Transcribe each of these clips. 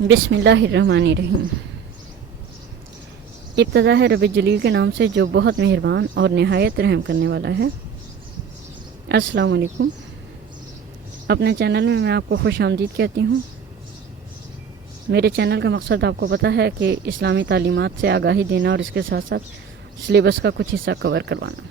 بسم اللہ الرحمن الرحیم۔ ابتدا ہے رب جلیل کے نام سے جو بہت مہربان اور نہایت رحم کرنے والا ہے۔ السلام علیکم۔ اپنے چینل میں آپ کو خوش آمدید کہتی ہوں۔ میرے چینل کا مقصد آپ کو پتہ ہے کہ اسلامی تعلیمات سے آگاہی دینا اور اس کے ساتھ ساتھ سلیبس کا کچھ حصہ کور کروانا۔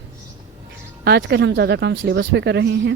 آج کل ہم زیادہ کام سلیبس پہ کر رہے ہیں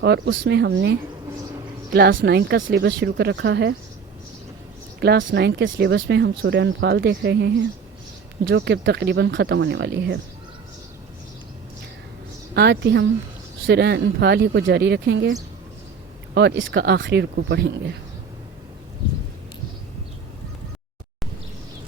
اور اس میں ہم نے کلاس 9 کا سلیبس شروع کر رکھا ہے۔ کلاس 9 کے سلیبس میں ہم سورہ انفال دیکھ رہے ہیں جو کہ تقریباً ختم ہونے والی ہے۔ آج بھی ہم سورہ انفال ہی کو جاری رکھیں گے اور اس کا آخری رکوع پڑھیں گے،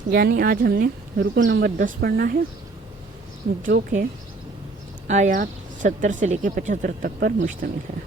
یعنی آج ہم نے رکوع نمبر 10 پڑھنا ہے جو کہ آیات 70 سے لے کے 75 تک پر مشتمل ہے۔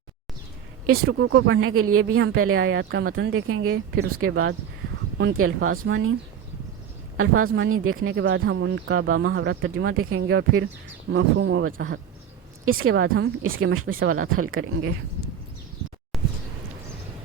اس رکوع کو پڑھنے کے لیے بھی ہم پہلے آیات کا متن دیکھیں گے، پھر اس کے بعد ان کے الفاظ معنی دیکھنے کے بعد ہم ان کا بامحاورہ ترجمہ دیکھیں گے اور پھر مفہوم و وضاحت۔ اس کے بعد ہم اس کے مشقی سوالات حل کریں گے۔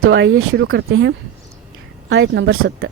تو آئیے شروع کرتے ہیں۔ آیت نمبر 70۔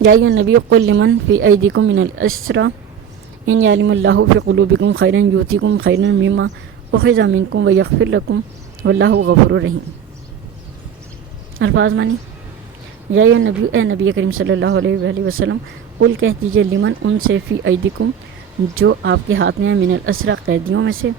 یا ایھا النبی قل لمن فی ایدیکم من الاسری ان یعلم اللہ فی قلوبکم خیرا یؤتکم خیرا مما اخذ منکم ویغفر لکم واللہ غفور رحیم۔ الفاظ معنی۔ یا ایھا النبی، اے نبی کریم صلی اللہ علیہ وآلہ وسلم، قل کہہ دیجئے لمن ان سے فی ایدیکم جو آپ کے ہاتھ میں ہیں، من الاسری قیدیوں میں سے،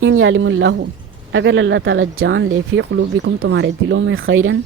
ان یعلم اللہ اگر اللہ تعالیٰ جان لے، فی قلوبکم تمہارے دلوں میں، خیرن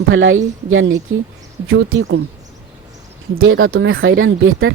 بھلائی یا نیکی، یؤتکم دے گا تمہیں، خیرن بہتر،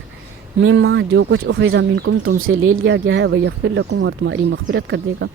مما جو کچھ اخذ منکم تم سے لے لیا گیا ہے، ویغفر لکم اور تمہاری مغفرت کر دے گا،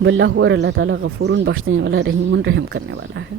واللہ اور اللہ تعالیٰ غفور بخشنے والا، رحیم رحم کرنے والا ہے۔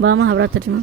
بامحاورہ ترجمہ۔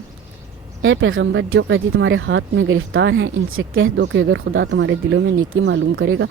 اے پیغمبر، جو قیدی تمہارے ہاتھ میں گرفتار ہیں ان سے کہہ دو کہ اگر خدا تمہارے دلوں میں نیکی معلوم کرے گا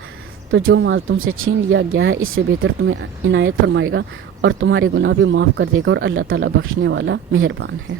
تو جو مال تم سے چھین لیا گیا ہے اس سے بہتر تمہیں عنایت فرمائے گا اور تمہارے گناہ بھی معاف کر دے گا، اور اللہ تعالیٰ بخشنے والا مہربان ہے۔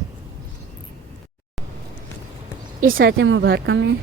اس آیت مبارکہ میں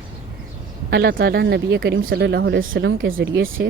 اللہ تعالیٰ نبی کریم صلی اللہ علیہ وسلم کے ذریعے سے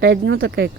قیدیوں تک ایک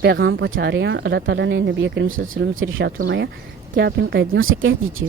پیغام پہنچا رہے ہیں، اور اللہ تعالیٰ نے نبی کریم صلی اللہ علیہ وسلم سے ارشاد فرمایا کہ آپ ان قیدیوں سے کہہ دیجئے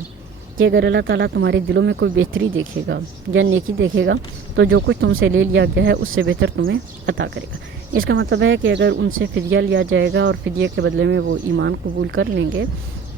کہ اگر اللہ تعالیٰ تمہارے دلوں میں کوئی بہتری دیکھے گا یا نیکی دیکھے گا تو جو کچھ تم سے لے لیا گیا ہے اس سے بہتر تمہیں عطا کرے گا۔ اس کا مطلب ہے کہ اگر ان سے فدیہ لیا جائے گا اور فدیہ کے بدلے میں وہ ایمان قبول کر لیں گے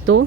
تو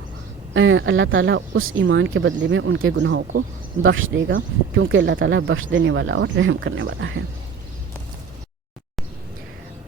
اللہ تعالیٰ اس ایمان کے بدلے میں ان کے گناہوں کو بخش دے گا، کیونکہ اللہ تعالیٰ بخش دینے والا اور رحم کرنے والا ہے۔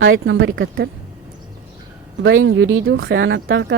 آیت نمبر 71۔ وَإِن يُرِيدُوا خِيَانَتَكَ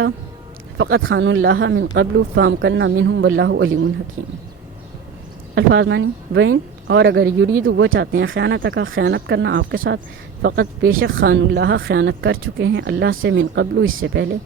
فَقَدْ خَانُوا اللَّهَ مِن قَبْلُ فَأَمْكَنَّا مِنْهُمْ وَاللَّهُ عَلِيمٌ حَكِيمٌ۔ الفاظ معنی۔ وَإِن اور اگر یرید وہ چاہتے ہیں، خیانتک خیانت کرنا آپ کے ساتھ، فقط بے شک خان اللہ خیانت کر چکے ہیں اللہ سے، من قبل اس سے پہلے،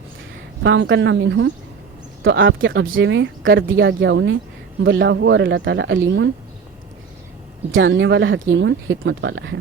فَأَمْكَنَّا مِنْهُمْ تو آپ کے قبضے میں کر دیا گیا انہیں، واللہ اور اللہ تعالیٰ علیم جاننے والا، حکیم حکمت والا ہے۔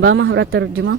بامحاورہ ترجمہ۔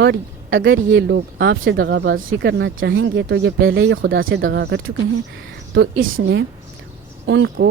اور اگر یہ لوگ آپ سے دغا بازی کرنا چاہیں گے تو یہ پہلے ہی خدا سے دغا کر چکے ہیں، تو اس نے ان کو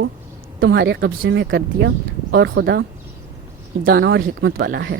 تمہارے قبضے میں کر دیا، اور خدا دانا اور حکمت والا ہے۔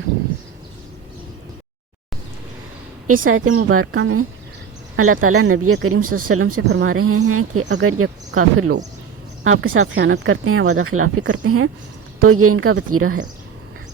اس آیت مبارکہ میں اللہ تعالیٰ نبی کریم صلی اللہ علیہ وسلم سے فرما رہے ہیں کہ اگر یہ کافر لوگ آپ کے ساتھ خیانت کرتے ہیں، وعدہ خلافی کرتے ہیں، تو یہ ان کا وتیرہ ہے،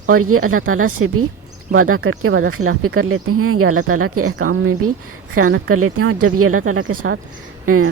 اور یہ اللہ تعالیٰ سے بھی وعدہ کر کے وعدہ خلافی کر لیتے ہیں، یا اللہ تعالیٰ کے احکام میں بھی خیانت کر لیتے ہیں، اور جب یہ اللہ تعالیٰ کے ساتھ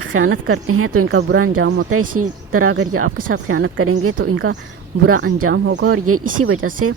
خیانت کرتے ہیں تو ان کا برا انجام ہوتا ہے۔ اسی طرح اگر یہ آپ کے ساتھ خیانت کریں گے تو ان کا برا انجام ہوگا، اور یہ اسی وجہ سے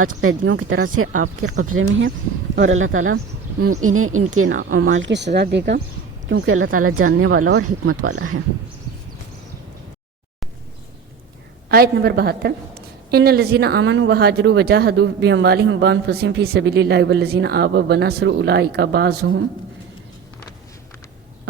آج قیدیوں کی طرح سے آپ کے قبضے میں ہیں، اور اللہ تعالیٰ انہیں ان کے اعمال کی سزا دے گا، کیونکہ اللہ تعالیٰ جاننے والا اور حکمت والا ہے۔ آیت نمبر 72۔ ان الذین آمنوا وہاجروا وجاہدوا باموالہم وانفسہم فی سبیل اللہ والذین آووا ونصروا اولئک بعضهم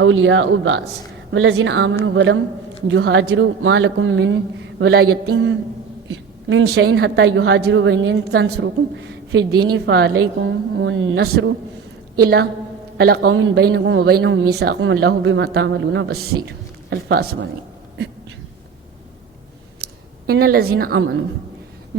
اولیاء بعض والذین آمنوا ولم یہاجروا ما لکم من ولایتہم من شیء حتی یہاجروا وإن تنصروکم فی الدین فعلیکم النصر الا علی قوم بینکم وبینہم میثاق واللہ بما تعملون بصیر۔ الفاظ معنی۔ ان الذین آمنوا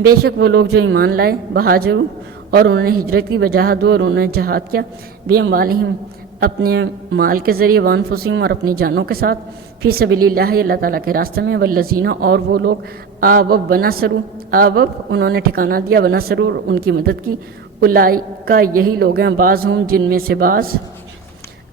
بے شک وہ لوگ جو ایمان لائے، بہاجروا اور انہوں نے ہجرت کی، وجاہدوا اور انہوں نے جہاد کیا، باموالہم اپنے مال کے ذریعے وانفسہم اور اپنی جانوں کے ساتھ فی سبیل اللہ اللہ تعالیٰ کے راستے میں والذین اور وہ لوگ آوب ونصروا آوب انہوں نے ٹھکانہ دیا ونصروا اور ان کی مدد کی اولئک یہی لوگ ہیں بعض ہم جن میں سے بعض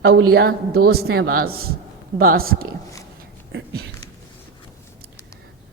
اولیاء دوست ہیں بعض کے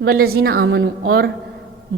والذین آمنوا اور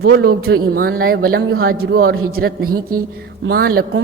وہ لوگ جو ایمان لائے ولم یہاجروا اور ہجرت نہیں کی ما لکم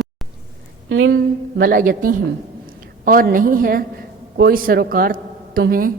من ولایتہم اور نہیں ہے کوئی سروکار تمہیں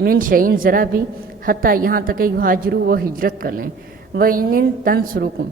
من شیئن ذرا بھی حتیٰ یہاں تک کہ یہاجروا وہ ہجرت کر لیں وَإِن تنصرکم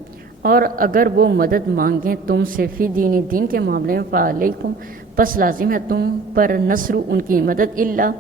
اور اگر وہ مدد مانگیں تم سے فی دین کے معاملے میں فعلیکم پس لازم ہے تم پر نصر ان کی مدد الا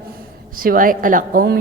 سوائے علی قوم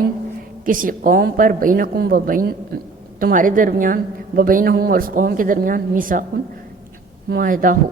کسی قوم پر بینکم و بین تمہارے درمیان و بینہم اور اس قوم کے درمیان میثاق معاہدہ ہو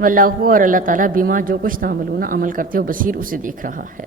واللہ اور اللہ تعالیٰ بما جو کچھ تعملون عمل کرتے ہو بصیر اسے دیکھ رہا ہے۔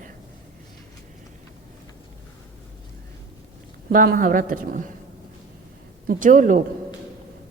با محاورہ ترجمہ جو لوگ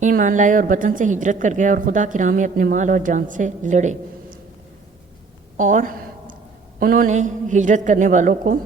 ایمان لائے اور وطن سے ہجرت کر گئے اور خدا کی راہ میں اپنے مال اور جان سے لڑے اور انہوں نے ہجرت کرنے والوں کو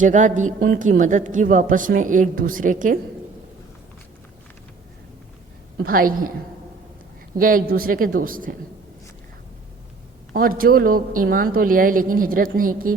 جگہ دی ان کی مدد کی واپس میں ایک دوسرے کے بھائی ہیں یا ایک دوسرے کے دوست ہیں اور جو لوگ ایمان تو لے آئے لیکن ہجرت نہیں کی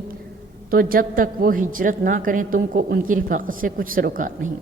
تو جب تک وہ ہجرت نہ کریں تم کو ان کی رفاقت سے کچھ سروکار نہیں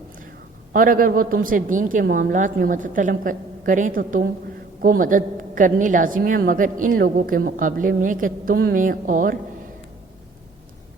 اور اگر وہ تم سے دین کے معاملات میں مدد طلب کریں تو تم کو مدد کرنی لازمی ہے مگر ان لوگوں کے مقابلے میں کہ تم میں اور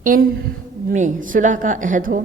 ان میں صلح کا عہد ہو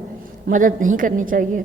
مدد نہیں کرنی چاہیے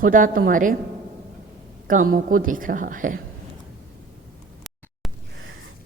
خدا تمہارے کاموں کو دیکھ رہا ہے۔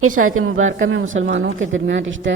اس آیت مبارکہ میں مسلمانوں کے درمیان رشتہ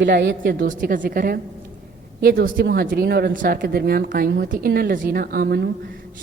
ولایت یا دوستی کا ذکر ہے۔ یہ دوستی مہاجرین اور انصار کے درمیان قائم ہوتی۔ ان الذین آمنوا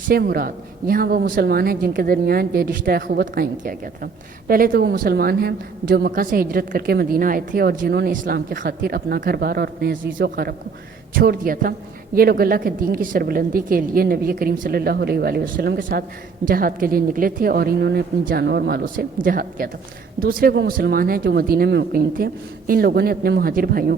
سے مراد یہاں وہ مسلمان ہیں جن کے درمیان یہ رشتہ اخوت قائم کیا گیا تھا۔ پہلے تو وہ مسلمان ہیں جو مکہ سے ہجرت کر کے مدینہ آئے تھے اور جنہوں نے اسلام کی خاطر اپنا گھر بار اور اپنے عزیز و اقارب کو چھوڑ دیا تھا۔ یہ لوگ اللہ کے دین کی سربلندی کے لیے نبی کریم صلی اللہ علیہ وآلہ وسلم کے ساتھ جہاد کے لیے نکلے تھے اور انہوں نے اپنی جانوں اور مالوں سے جہاد کیا تھا۔ دوسرے وہ مسلمان ہیں جو مدینہ میں مقیم تھے۔ ان لوگوں نے اپنے مہاجر بھائیوں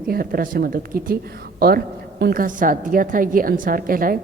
کی ہر طرح سے مدد کی تھی اور ان کا ساتھ دیا تھا۔ یہ انصار کہلائے۔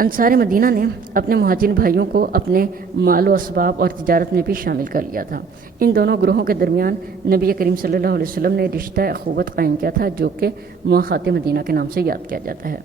انصار مدینہ نے اپنے مہاجر بھائیوں کو اپنے مال و اسباب اور تجارت میں بھی شامل کر لیا تھا۔ ان دونوں گروہوں کے درمیان نبی کریم صلی اللہ علیہ وسلم نے رشتہ اخوت قائم کیا تھا جو کہ مواخات مدینہ کے نام سے یاد کیا جاتا ہے۔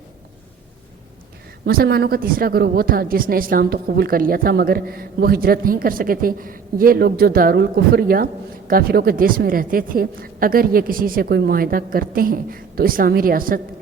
مسلمانوں کا تیسرا گروہ وہ تھا جس نے اسلام تو قبول کر لیا تھا مگر وہ ہجرت نہیں کر سکے تھے۔ یہ لوگ جو دارالکفر یا کافروں کے دیش میں رہتے تھے اگر یہ کسی سے کوئی معاہدہ کرتے ہیں تو اسلامی ریاست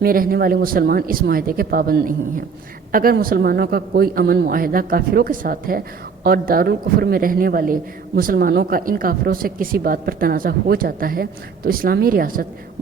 میں رہنے والے مسلمان اس معاہدے کے پابند نہیں ہیں۔ اگر مسلمانوں کا کوئی امن معاہدہ کافروں کے ساتھ ہے اور دارالکفر میں رہنے والے مسلمانوں کا ان کافروں سے کسی بات پر تنازع ہو جاتا ہے تو اسلامی ریاست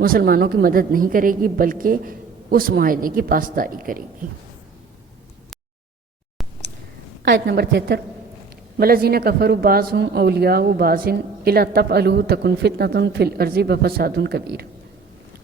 مسلمانوں کی مدد نہیں کرے گی بلکہ اس معاہدے کی پاسداری کرے گی۔ آیت نمبر 73 والذین کفروا بعضهم اولیاء بعض الا تفعلوا تکن فتنة فی الارض وفساد کبیر۔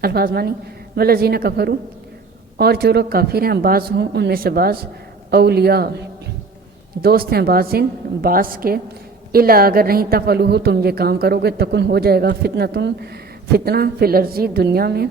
الفاظ معنی والذین کفروا اور جو لوگ کافر ہیں بعض ہوں ان میں سے بعض اولیاء دوست ہیں بعض کے الا اگر نہیں تفعلوا تم یہ کام کرو گے تکن ہو جائے گا فتنہ فی الارض دنیا میں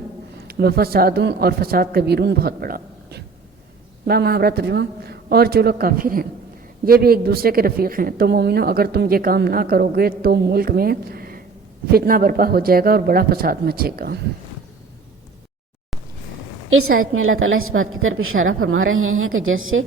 وفساد اور فساد کبیرون بہت بڑا۔ با محاورہ ترجمہ اور جو لوگ کافر ہیں یہ بھی ایک دوسرے کے رفیق ہیں تو مومنوں اگر تم یہ کام نہ کرو گے تو ملک میں فتنہ برپا ہو جائے گا اور بڑا فساد مچے گا۔ اس آیت میں اللہ تعالیٰ اس بات کی طرف اشارہ فرما رہے ہیں کہ جیسے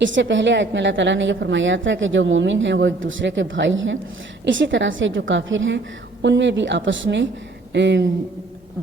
اس سے پہلے آیت میں اللہ تعالیٰ نے یہ فرمایا تھا کہ جو مومن ہیں وہ ایک دوسرے کے بھائی ہیں، اسی طرح سے جو کافر ہیں ان میں بھی آپس میں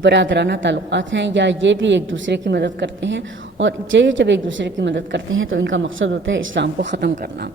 برادرانہ تعلقات ہیں یا یہ بھی ایک دوسرے کی مدد کرتے ہیں اور یہ جب ایک دوسرے کی مدد کرتے ہیں تو ان کا مقصد ہوتا ہے اسلام کو ختم کرنا،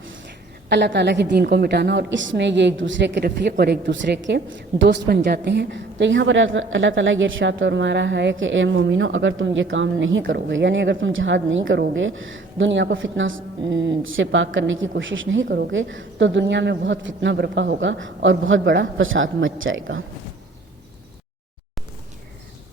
اللہ تعالیٰ کے دین کو مٹانا، اور اس میں یہ ایک دوسرے کے رفیق اور ایک دوسرے کے دوست بن جاتے ہیں۔ تو یہاں پر اللہ تعالیٰ یہ ارشاد فرما رہا ہے کہ اے مومنو اگر تم یہ کام نہیں کرو گے یعنی اگر تم جہاد نہیں کرو گے، دنیا کو فتنہ سے پاک کرنے کی کوشش نہیں کرو گے تو دنیا میں بہت فتنہ برپا ہوگا اور بہت بڑا فساد مچ جائے گا۔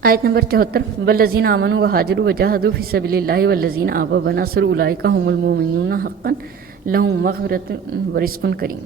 آیت نمبر 74 والذین آمنوا وہاجروا وجاہدوا فی سبیل اللہ والذین آووا ونصروا اولئک هم المؤمنون حقا لہم مغفرۃ ورزق کریم۔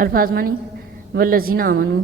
الفاظ مانی والذین آمنوا،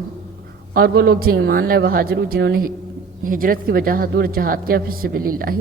اور وہ لوگ جو ایمان لائے، وہاجروا، جنہوں نے ہجرت کی، وجاہدوا، اور جہاد کیا، فی سبیل اللہ،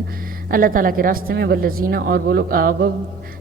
اللہ تعالیٰ کے راستے میں، والذین، اور وہ لوگ آووا،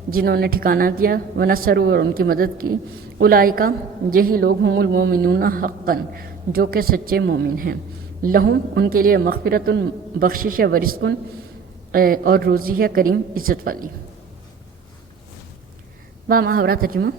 جنہوں نے ٹھکانہ دیا، ونصروا، اور ان کی مدد کی، اولئک، یہی لوگ، ہم المؤمنون حقا، جو کہ سچے مومن ہیں، لہم، ان کے لیے، مغفرۃ، بخشش ہے، ورزق، اور روزی ہے کریم، عزت والی۔ با محاورہ ترجمہ۔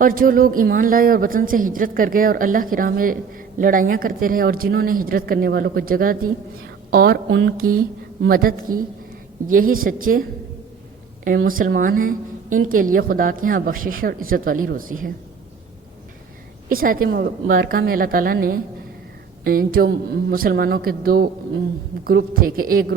اور جو لوگ ایمان لائے اور وطن سے ہجرت کر گئے اور اللہ کی راہ میں لڑائیاں کرتے رہے، اور جنہوں نے ہجرت کرنے والوں کو جگہ دی اور ان کی مدد کی، یہی سچے مسلمان ہیں، ان کے لیے خدا کے ہاں بخشش اور عزت والی روزی ہے۔ اس آیت مبارکہ میں اللہ تعالیٰ نے جو مسلمانوں کے دو گروپ تھے، کہ ایک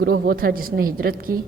گروہ وہ تھا جس نے ہجرت کی،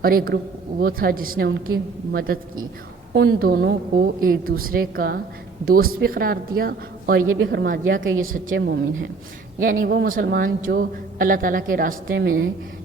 اور ایک گروپ وہ تھا جس نے ان کی مدد کی، ان دونوں کو ایک دوسرے کا دوست بھی قرار دیا، اور یہ بھی فرما دیا کہ یہ سچے مومن ہیں۔ یعنی وہ مسلمان جو اللہ تعالیٰ کے راستے میں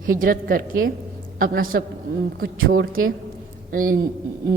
ہجرت کر کے اپنا سب کچھ چھوڑ کے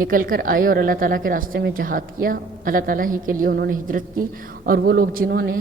نکل کر آئے اور اللہ تعالیٰ کے راستے میں جہاد کیا، اللہ تعالیٰ ہی کے لیے انہوں نے ہجرت کی، اور وہ لوگ جنہوں نے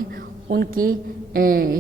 ان کی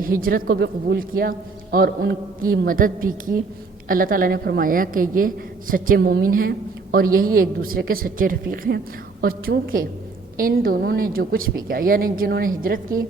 ہجرت کو بھی قبول کیا اور ان کی مدد بھی کی، اللہ تعالیٰ نے فرمایا کہ یہ سچے مومن ہیں، اور یہی ایک دوسرے کے سچے رفیق ہیں۔ اور چونکہ ان دونوں نے جو کچھ بھی کیا، یعنی جنہوں نے ہجرت کی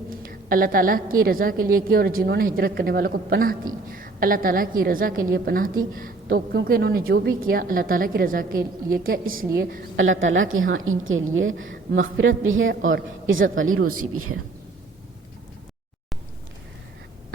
اللہ تعالیٰ کی رضا کے لیے کی، اور جنہوں نے ہجرت کرنے والوں کو پناہ دی اللہ تعالیٰ کی رضا کے لیے پناہ دی، تو کیونکہ انہوں نے جو بھی کیا اللہ تعالیٰ کی رضا کے لیے کیا، اس لیے اللہ تعالیٰ کے ہاں ان کے لیے مغفرت بھی ہے اور عزت والی روزی بھی ہے۔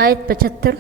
آیت 75۔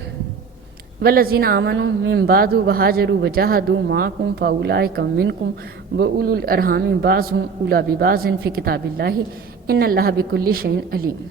والذین آمنوا من بعد وہاجروا وجاہدوا معکم فاولئک منکم واولی الارحام بعضهم اولی ببعض فی کتاب اللہ ان اللہ بکل شیء علیم۔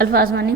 الفاظ معنی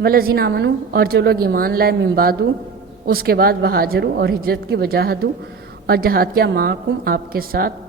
والذین آمنوا، اور جو لوگ ایمان لائے، من بعد، اس کے بعد، وہاجروا، اور ہجرت کی، وجاہدوا، اور جہاد کیا، معکم، آپ کے ساتھ،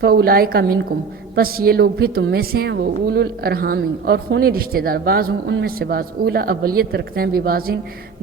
فاولئک منکم، بس یہ لوگ بھی تم میں سے ہیں، وہ اولو الارحام، اور خونی رشتہ دار، بعض ان میں سے بعض، اولا اولیت رکھتے ہیں، ببعض،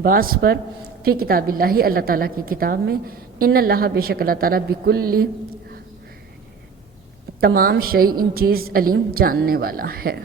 بعض پر، فی کتاب اللہ، اللہ تعالیٰ کی کتاب میں، ان اللہ، بے شک اللہ تعالیٰ، بکل، تمام، شیء، ان چیز، علیم، جاننے والا ہے۔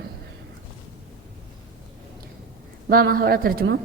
با محاورہ ترجمہ۔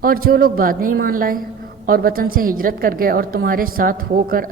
اور جو لوگ بعد میں ایمان لائے اور وطن سے ہجرت کر گئے اور تمہارے ساتھ ہو کر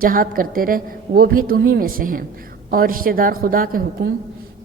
جہاد کرتے رہے، وہ بھی تمہیں میں سے ہیں، اور رشتہ دار خدا کے حکم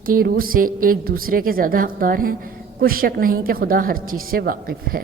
کی روح سے ایک دوسرے کے زیادہ حقدار ہیں، کچھ شک نہیں کہ خدا ہر چیز سے واقف ہے۔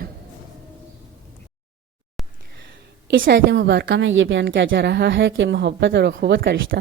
اس آیت مبارکہ میں یہ بیان کیا جا رہا ہے کہ محبت اور اخوت کا رشتہ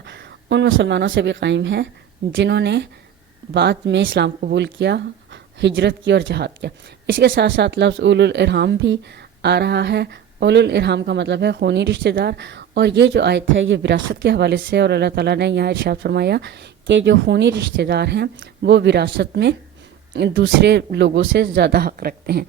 ان مسلمانوں سے بھی قائم ہے جنہوں نے بعد میں اسلام قبول کیا، ہجرت کی اور جہاد کیا۔ اس کے ساتھ ساتھ لفظ اولو الارحام بھی آ رہا ہے۔ اولو الارحام کا مطلب ہے خونی رشتہ دار، اور یہ جو آیت ہے یہ وراثت کے حوالے سے، اور اللہ تعالیٰ نے یہاں ارشاد فرمایا کہ جو خونی رشتہ دار ہیں وہ وراثت میں دوسرے لوگوں سے زیادہ حق رکھتے ہیں۔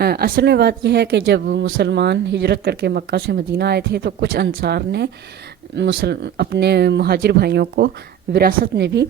اصل میں بات یہ ہے کہ جب مسلمان ہجرت کر کے مکہ سے مدینہ آئے تھے تو کچھ انصار نے اپنے مہاجر بھائیوں کو وراثت میں بھی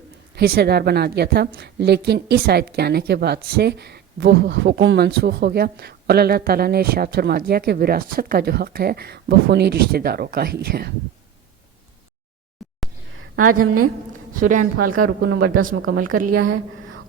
حصہ دار بنا دیا تھا، لیکن اس آیت کے آنے کے بعد سے وہ حکم منسوخ ہو گیا، اور اللہ تعالیٰ نے ارشاد فرما دیا کہ وراثت کا جو حق ہے وہ خونی رشتہ داروں کا ہی ہے۔ آج ہم نے سورہ انفال کا رکوع نمبر 10 مکمل کر لیا ہے۔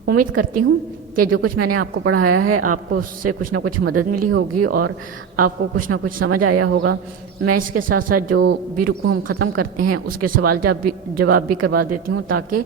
امید کرتی ہوں کہ جو کچھ میں نے آپ کو پڑھایا ہے آپ کو اس سے کچھ نہ کچھ مدد ملی ہوگی اور آپ کو کچھ نہ کچھ سمجھ آیا ہوگا۔ میں اس کے ساتھ ساتھ جو بھی رکوع ہم ختم کرتے ہیں اس کے سوال جواب بھی کروا دیتی ہوں تاکہ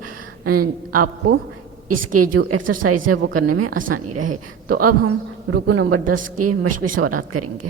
آپ کو اس کے جو ایکسرسائز ہے وہ کرنے میں آسانی رہے۔ تو اب ہم رکوع نمبر 10 کے مشقی سوالات کریں گے۔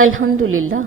الحمدللہ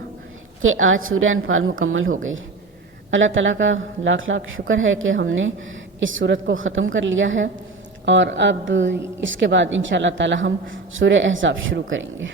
کہ آج سورہ انفال مکمل ہو گئی۔ اللہ تعالیٰ کا لاکھ لاکھ شکر ہے کہ ہم نے اس صورت کو ختم کر لیا ہے، اور اب اس کے بعد انشاءاللہ تعالیٰ ہم سورہ احزاب شروع کریں گے۔